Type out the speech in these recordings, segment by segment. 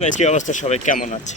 কি অবস্থা, সবাই কেমন আছে?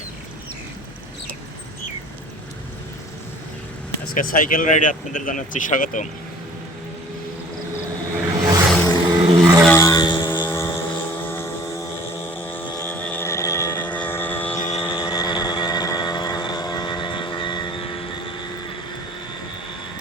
আজকে সাইকেল রাইডে আপনাদের জানাচ্ছি স্বাগতম।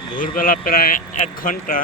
ভোরবেলা প্রায় 1 ঘন্টা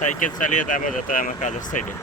সাইকেল চালিয়ে তারপর যেতে হয় আমার কাজের সাইডে।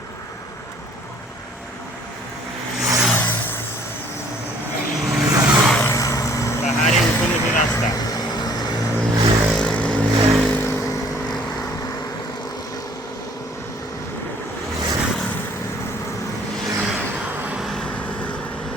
পাহাড়ি উঁচু নিচু রাস্তা,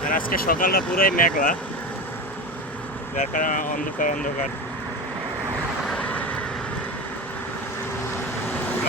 আর আজকে সকালটা পুরাই মেঘলা, যার কারণে অন্ধকার অন্ধকার।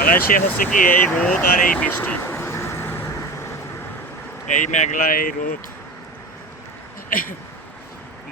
মালয়েশিয়া হচ্ছে কি, এই রোদ আর এই বৃষ্টি, এই মেঘলা, এই রোদ,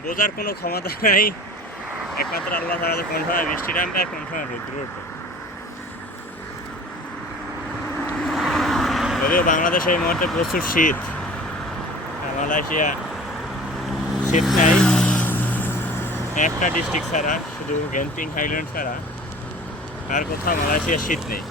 বোঝার কোনো ক্ষমতা নাই। একমাত্র আল্লাহ তাআলা কোন সময় বৃষ্টি নামবে আর কোন সময় রৌদ্র উঠবে। যদিও বাংলাদেশে এই মুহূর্তে প্রচুর শীত, আর মালয়েশিয়া শীত নাই। একটা ডিস্ট্রিক্ট ছাড়া, শুধু গেন্টিং হাইল্যান্ড ছাড়া আর কোথাও মালয়েশিয়া শীত নেই।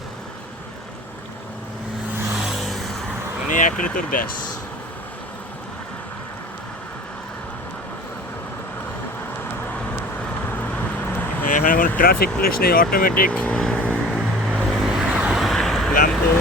মানে এক ঋতুর দেশ। এখানে কোনো ট্রাফিক পুলিশ নেই, অটোমেটিক ল্যাম্পো,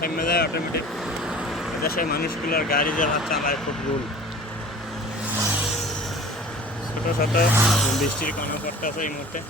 থেমে যায় অটোমেটিক। দেশের মানুষগুলোর গাড়ি যারা চালায় খুব রুল। ছোটো ছোটো বৃষ্টির কণা পড়তে আছে এই মুহূর্তে,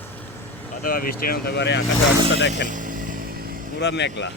অথবা বৃষ্টি হতে পারে। আকাশের অবস্থা দেখেন, পুরা মেঘলা।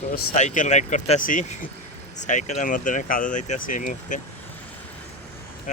তো সাইকেল রাইড করতেছি, সাইকেলের মাধ্যমে কাজে যাইতেছি এই মুহূর্তে।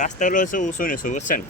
রাস্তাগুলো হচ্ছে উঁচু নিচু, বুঝছেন,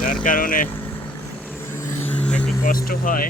যার কারণে একটু কষ্ট হয়।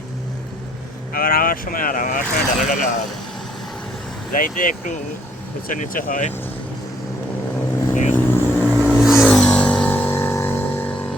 আবার আওয়ার সময় আরাম, আওয়ার সময় ঢালে ঢালে আওয়াজ, যাইতে একটু উঁচু নিচে হয়।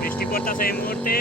বৃষ্টি পড়তেছে এই মুহূর্তে,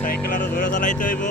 সাইকেল আরো ধরে চালাইতে হইব।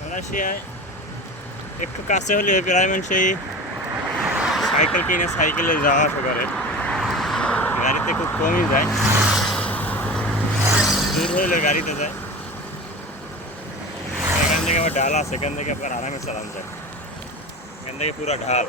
মালয়েশিয়ায় একটু কাছে হলে প্রায় মানুষই সাইকেল কিনে সাইকেলে যাওয়া আসা করে, গাড়িতে খুব কমই যায়। দূর হইলে গাড়িতে যায়। এখান থেকে আবার ঢাল আছে, এখান থেকে আবার আরামে চালানো যায়। এখান থেকে পুরো ঢাল।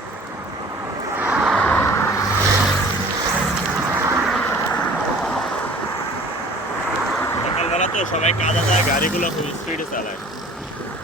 সকালবেলা তো সবাই কাজে যায়, গাড়িগুলো খুব স্পিডে চালায়।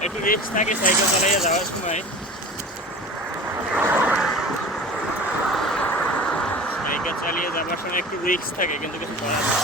একটু রিস্ক থাকে সাইকেল চালাইয়ে যাওয়ার সময়। সাইকেল চালিয়ে যাওয়ার সময় একটু রিস্ক থাকে, কিন্তু কিছু করার নেই।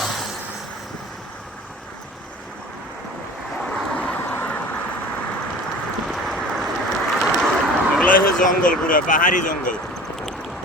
এগুলো হচ্ছে জঙ্গল, পুরো পাহাড়ি জঙ্গল,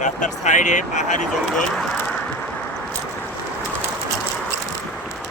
রাস্তার সাইডে পাহাড়ি জঙ্গল।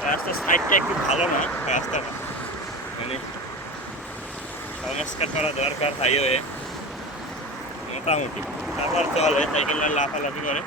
রাস্তার সাইডটা একটু ভালো না, রাস্তাটা মানে সংস্কার করা দরকার। হাইওয়ে মোটামুটি তারপর চলে, সাইকেল লাফালাফি করে।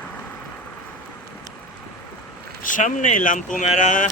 সামনে লাম্পু মেরায়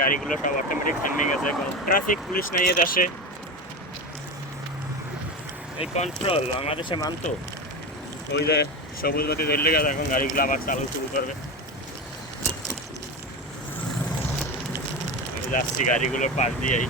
গাড়িগুলো সব অটোমেটিক থামিয়ে গেছে, কোনো ট্রাফিক পুলিশ নাই এ দেশে। এই কন্ট্রোল বাংলাদেশে মানতো, ওই যে সবুজ বাতি ধরলে গেছে, এখন গাড়িগুলো আবার চালু শুরু করবে। আমি যাচ্ছি গাড়িগুলোর পাশ দিয়েই,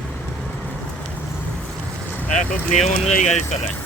তারা খুব নিয়ম অনুযায়ী গাড়ি চালায়,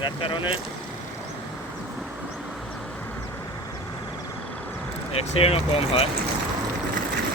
যার কারণে অ্যাক্সিডেন্টও কম হয়।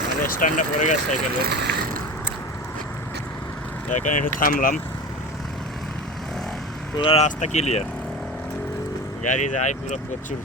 মানে স্ট্যান্ডটা পড়ে গেছে সাইকেলের, যার কারণে একটু থামলাম। পুরো রাস্তা ক্লিয়ার, গাড়ি যায় পুরো প্রচুর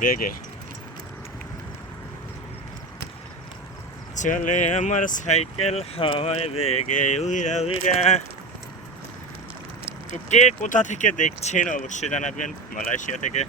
বেগে। চলে আমার সাইকেল হাওয়ায় বেগে উইরা উইরা। তো কে কোথা থেকে দেখছেন অবশ্যই জানাবেন, মালয়েশিয়া থেকে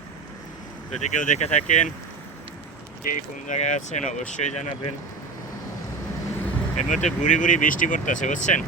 যদি কেউ দেখে থাকেন। কে কোন জায়গায় আছেন অবশ্যই জানাবেন। এর মধ্যে গুড়ি গুড়ি বৃষ্টি পড়তেছে, বুঝছেন?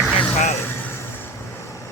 একটা খাল,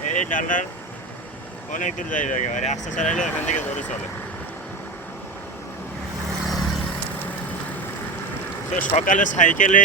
এই ডালটার অনেক দূর যাইবে, একেবারে আস্তে চালাইলে ওখান থেকে ধরে চলে। তো সকালে সাইকেলে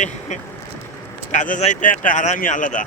কাজে যাইতে একটা আরামই আলাদা,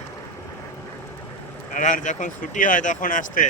আবার যখন ছুটি হয় তখন আসতে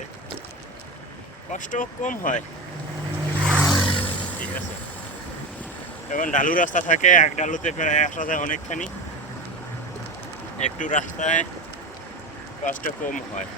কষ্ট কম হয়। ঠিক আছে, যখন ঢালু রাস্তা থাকে এক ঢালুতে প্রায় আসা যায় অনেকখানি, একটু রাস্তায় কষ্ট কম হয়।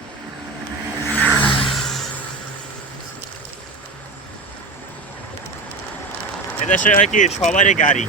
এদেশে হয় কি সবারই গাড়ি,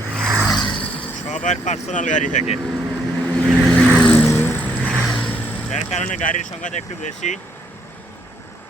সবার পার্সোনাল গাড়ি থাকে, যার কারণে গাড়ির সংখ্যাটা একটু বেশি।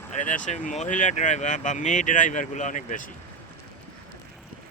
আর এদেশে মহিলা ড্রাইভার বা মেয়ে ড্রাইভারগুলো অনেক বেশি।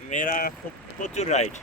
মেয়েরা খুব প্রচুর রাইড,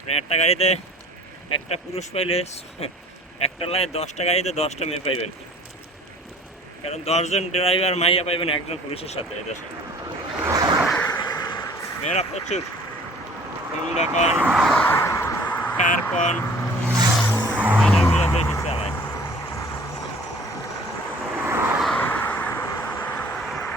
মানে একটা গাড়িতে একটা পুরুষ পাইলে একটা লাগে 10টা গাড়িতে 10টা মেয়ে পাইবেন, কারণ 10জন ড্রাইভার মাইয়া পাইবেন একজন পুরুষের সাথে। এদেশে মেয়েরা প্রচুর, হোন্ডা কন, কার কন, এগুলো বেশি চালায়।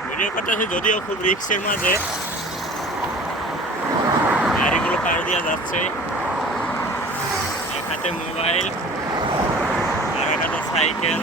ভিডিও করতেছি যদিও খুব রিক্সের মাঝে, গাড়িগুলো পার দিয়ে যাচ্ছে, এক হাতে মোবাইল আর এক হাতে সাইকেল।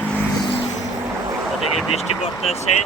ওদিকে বৃষ্টি পড়তেছে,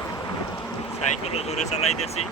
সাইকেলও জোরে চালাইতেছি।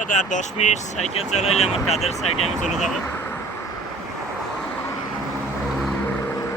আর 10 মিনিট সাইকেল চালাইলে আমার কাজের সাইডে আমি চলে যাব।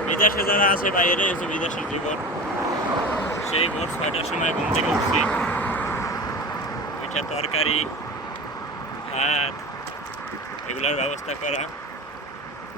বিদেশে যারা আছে, বাইরে এসে বিদেশের জীবন, সেই ভোর 6টার সময় ঘুম থেকে উঠছি, পিঠা তরকারি ভাত এগুলোর ব্যবস্থা করা,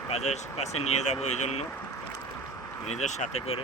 কাজের কাছে নিয়ে যাব এই জন্য নিজের সাথে করে।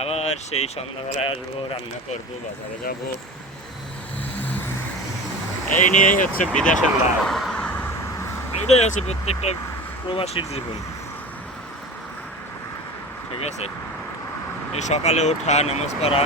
আবার সেই সন্ধ্যাবেলায় আসবো, রান্না করবো, বাজারে যাব। এই নিয়েই হচ্ছে বিদেশের লাভ, এটাই হচ্ছে প্রত্যেকটা প্রবাসীর জীবন। ঠিক আছে, এই সকালে ওঠা, নামাজ পড়া,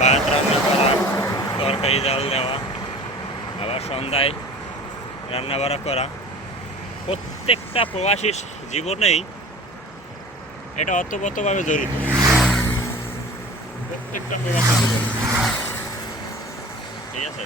ভাত রান্না করা, তরকারি জাল দেওয়া, আবার সন্ধ্যায় রান্না বাড়া করা, প্রত্যেকটা প্রবাসীর জীবনেই এটা অতপ্রতভাবে জড়িত, প্রত্যেকটা প্রবাসী জীবন। ঠিক আছে,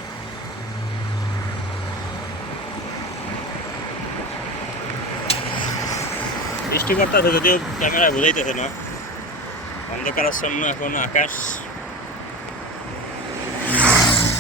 বৃষ্টি পড়তেছে যদিও ক্যামেরায় বোঝাইতেছে না, অন্ধকারাচ্ছন্ন এখন আকাশ,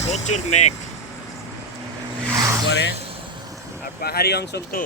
প্রচুর মেঘ পরে। আর পাহাড়ি অঞ্চল তো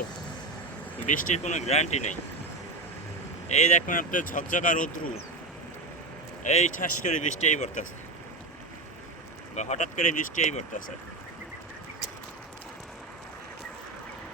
বৃষ্টির কোনো গ্যারান্টি নেই। এই দেখবেন আপনার ঝকঝকা রৌদ্রু, এই ঠাস করে বৃষ্টি এই পড়তেছে, বা হঠাৎ করে বৃষ্টি এই পড়তেছে।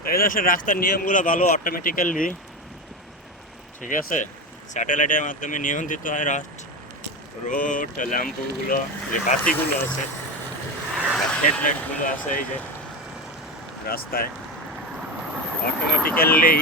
তো এই দেশের রাস্তার নিয়মগুলো ভালো, অটোমেটিক্যালি, ঠিক আছে, স্যাটেলাইটের মাধ্যমে নিয়ন্ত্রিত হয় রোড, ল্যাম্পগুলো, যে বাতিগুলো আছে, হেডলাইটগুলো আছে এই যে রাস্তায়, অটোমেটিক্যালি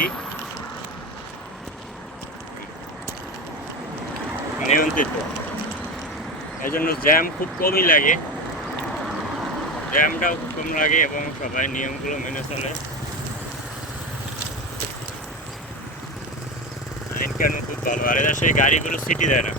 নিয়ন্ত্রিত। এই জন্য জ্যাম খুব কমই লাগে, জ্যামটাও খুব কম লাগে এবং সবাই নিয়মগুলো মেনে চলে। আইন কানুন খুব ভালো। আর এদের সেই গাড়িগুলো সিটি দেয় না,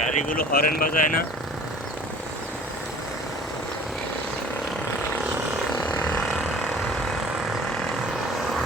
গাড়িগুলো হরেন বাজায় না,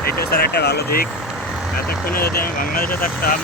এটা স্যার একটা ভালো দিক। এতক্ষণে যদি আমি বাংলাদেশে থাকতাম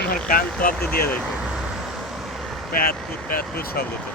আমার কান তব্দ দিয়ে যেত, প্যাত সব হতো।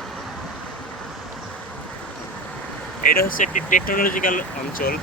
এটা হচ্ছে একটি টেকনোলজিক্যাল অঞ্চল,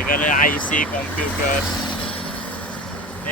এখানে আইসি, কম্পিউটার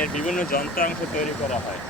এর বিভিন্ন যন্ত্রাংশ তৈরি করা হয়।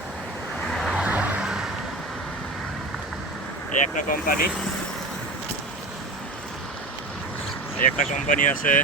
এই একটা কোম্পানি আছে,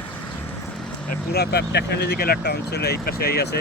পুরো টেকনোলজিক্যাল একটা অঞ্চল। এই পাশে এই আছে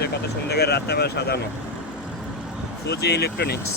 যে কত সুন্দর করে রাস্তাঘাট সাজানো, ফুজি ইলেকট্রনিক্স।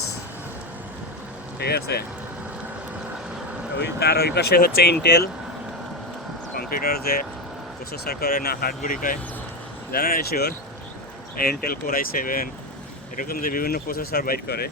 ঠিক আছে, তার ওই পাশে হচ্ছে ইন্টেল কম্পিউটার, যে প্রসেসর করে না হার্ডবোর্ডই কয়, জানেন শিওর, ইন্টেল Core i7, এরকম যে বিভিন্ন প্রসেসর বাইর করে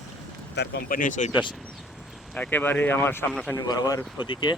তার কোম্পানি হচ্ছে ওই পাশে, একেবারে আমার সামনাসামনি বরাবর ওদিকে।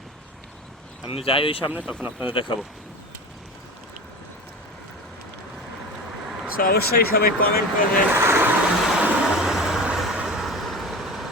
আমি যাই ওই সামনে, তখন আপনাদের দেখাবো। সো অবশ্যই সবাই কমেন্ট করবেন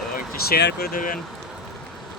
এবং একটি শেয়ার করে দেবেন,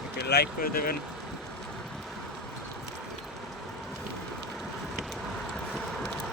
একটি লাইক করে দেবেন।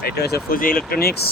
এটা হচ্ছে ফুজি ইলেকট্রনিক্স,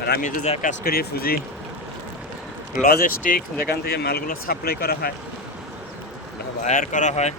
আর আমি যে যা কাজ করি ফুজি লজিস্টিক, যেখান থেকে মালগুলো সাপ্লাই করা হয় বা বায়ার করা হয়।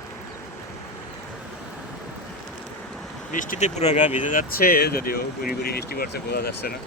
বৃষ্টিতে পুরো গা ভিজে যাচ্ছে, যদিও গুড়ি গুড়ি বৃষ্টি পড়ছে, বোঝা যাচ্ছে না।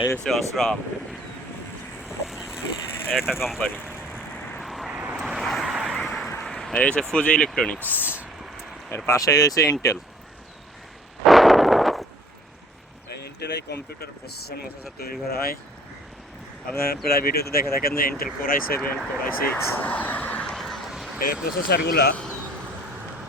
এই হচ্ছে অসরাম, একটা কোম্পানি। এই হচ্ছে ফুজি ইলেকট্রনিক্স, এর পাশে হয়েছে ইন্টেল। ইন্টেল এই কম্পিউটার প্রসেসর তৈরি করা হয়। আপনারা প্রায় ভিডিওতে দেখে থাকেন যে Intel core i7, core i6, এর প্রসেসরগুলা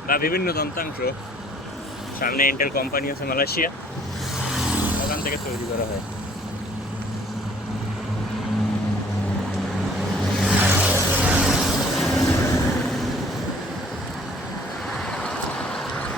বা বিভিন্ন যন্ত্রাংশ সামনে ইন্টেল কোম্পানি আছে মালয়েশিয়া, ওখান থেকে তৈরি করা হয়।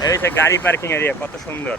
এই হচ্ছে গাড়ি পার্কিং এরিয়া, কত সুন্দর।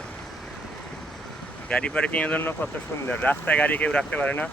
গাড়ি পার্কিংয়ের জন্য কত সুন্দর। রাস্তায় গাড়ি কেউ রাখতে পারে না,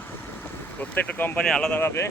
প্রত্যেকটা কোম্পানি আলাদাভাবে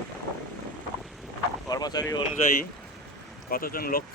কর্মচারী অনুযায়ী কতজন লোক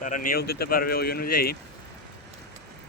তারা নিয়োগ দিতে পারবে, ওই অনুযায়ী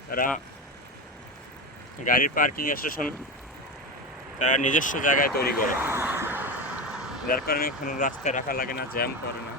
তারা গাড়ির পার্কিং স্টেশন তারা নিজস্ব জায়গায় তৈরি করে, যার কারণে কোনো রাস্তায় রাখা লাগে না, জ্যাম করে না।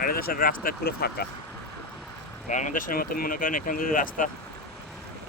আর দেশের রাস্তায় পুরো ফাঁকা। বাংলাদেশের মতো মনে করেন এখানে যদি রাস্তা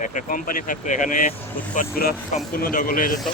একটা কোম্পানি থাকতো, এখানে ফুটপাথগুলো সম্পূর্ণ দখল হয়ে যেত।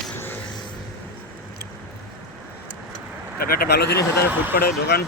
তবে একটা ভালো জিনিস হতে ফুটপাথে দোকান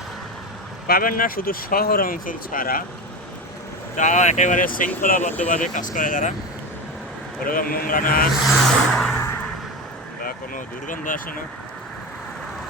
পাবেন না, শুধু শহর অঞ্চল ছাড়া তাও একেবারে শৃঙ্খলাবদ্ধভাবে কাজ করে তারা। ওরকম নোংরা না বা কোনো দুর্গন্ধ আসে না,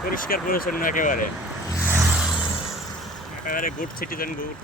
পরিষ্কার পরিচ্ছন্ন, একেবারে একেবারে গুড সিটিজেন, গুড।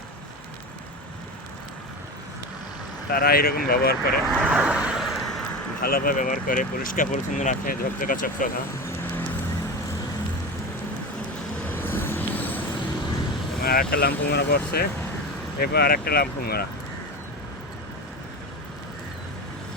তারা এরকম ব্যবহার করে, ভালোভাবে ব্যবহার করে, পরিষ্কার পরিচ্ছন্ন রাখে, ঝকঝকা চকচকা। আর একটা লাম্পু মারা পড়ছে, এরপর আর একটা লাম্পু মারা,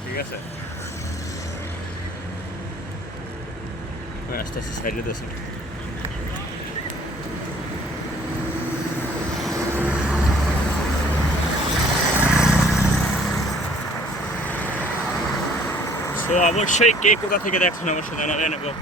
ঠিক আছে। আস্তে আস্তে সাইডে দিয়েছে। সো অবশ্যই কে কোথা থেকে দেখছেন অবশ্যই জানাবেন, এবং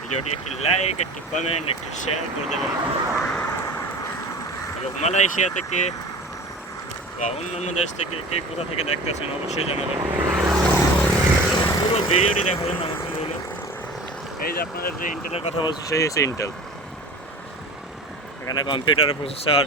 ভিডিওটি একটি লাইক, একটি কমেন্ট, একটি শেয়ার করে দেবেন। এবং মালয়েশিয়া থেকে বা অন্যান্য দেশ থেকে কে কোথা থেকে দেখতেছেন অবশ্যই জানাবেন। পুরো ভিডিওটি দেখার জন্য আমাকে বলল। এই যে আপনাদের যে ইন্টেলের কথা বলছি, সেই হচ্ছে ইন্টেল। এখানে কম্পিউটারের প্রসেসর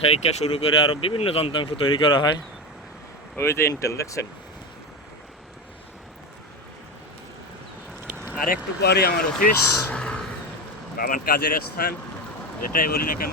থেকে শুরু করে আরও বিভিন্ন যন্ত্রাংশ তৈরি করা হয়। ওই যে ইন্টেল দেখছেন। আর একটু পরই আমার অফিস, আমার কাজের স্থান, যেটাই বলি না কেন,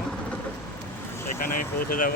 সেখানে আমি পৌঁছে যাব।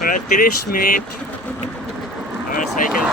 প্রায় 30 মিনিট আমার সাইকেল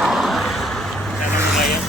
চালানো লাগে।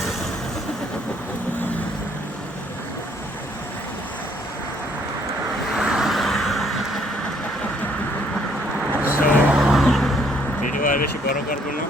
ভিডিও আর বেশি বড় করবো না।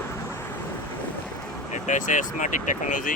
এটা হচ্ছে স্মার্টিক টেকনোলজি,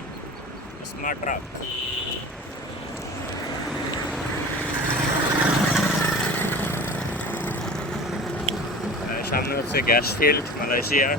স্মার্ট ট্রাক। সামনে হচ্ছে gas field, Malaysia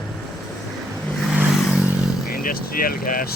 industrial gas.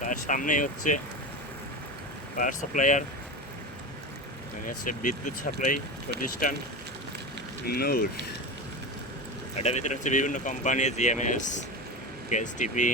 তার সামনেই হচ্ছে পাওয়ার সাপ্লায়ার, হচ্ছে বিদ্যুৎ সাপ্লাই প্রতিষ্ঠান নূর। এটার ভিতরে হচ্ছে বিভিন্ন কোম্পানি, জিএমএস, কেএসটিপি,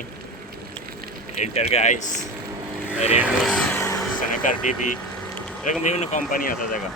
এন্টারগাইস, রেনোস, সানেকার টিভি, এরকম বিভিন্ন কোম্পানি আছে জায়গা।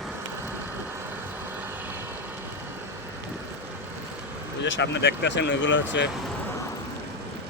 ওই যে সামনে দেখতেছেন ওইগুলো হচ্ছে,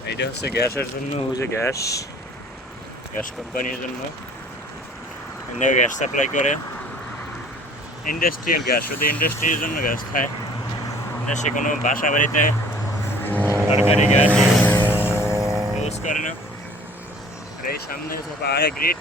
এইটা হচ্ছে গ্যাসের জন্য, ওই যে গ্যাস কোম্পানির জন্য গ্যাস সাপ্লাই করে। ইন্ডাস্ট্রিয়াল গ্যাস, শুধু ইন্ডাস্ট্রির জন্য গ্যাস খায়, সে কোনো বাসা বাড়িতে সরকারি গ্যাস ইউজ করে না। আর এই সামনে হচ্ছে পাহাড়ে গ্রিড,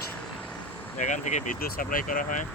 যেখান থেকে বিদ্যুৎ সাপ্লাই করা হয়।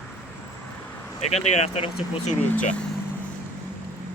এখান থেকে রাস্তাটা হচ্ছে প্রচুর উঁচা,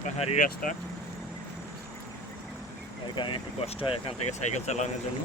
পাহাড়ি রাস্তা, এর কারণে একটু কষ্ট হয় এখান থেকে সাইকেল চালানোর জন্য।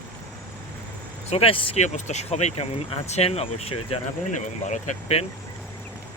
সো গাইস, কী অবস্থা, সবাই কেমন আছেন অবশ্যই জানাবেন এবং ভালো থাকবেন।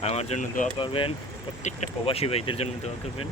আমার জন্য দোয়া করবেন, প্রত্যেকটা প্রবাসী ভাইদের জন্য দোয়া করবেন।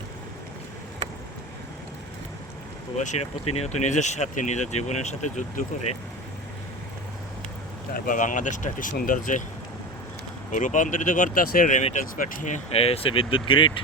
প্রবাসীরা প্রতিনিয়ত নিজের সাথে, নিজের জীবনের সাথে যুদ্ধ করে তারপর বাংলাদেশটাকে সৌন্দর্যে রূপান্তরিত করতে আছে, রেমিটেন্স পাঠিয়ে এসে বিদ্যুৎ গ্রিড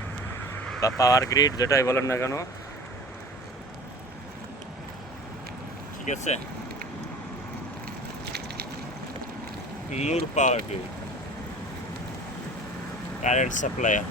বা পাওয়ার গ্রিড যেটাই বলেন না কেন, ঠিক আছে। নূর পাওয়ার গ্রিড, কারেন্ট সাপ্লায়ার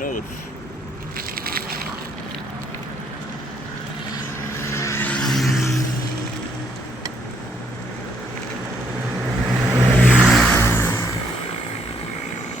নূর।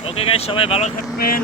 ওকে গাইস, সবাই ভালো থাকবেন।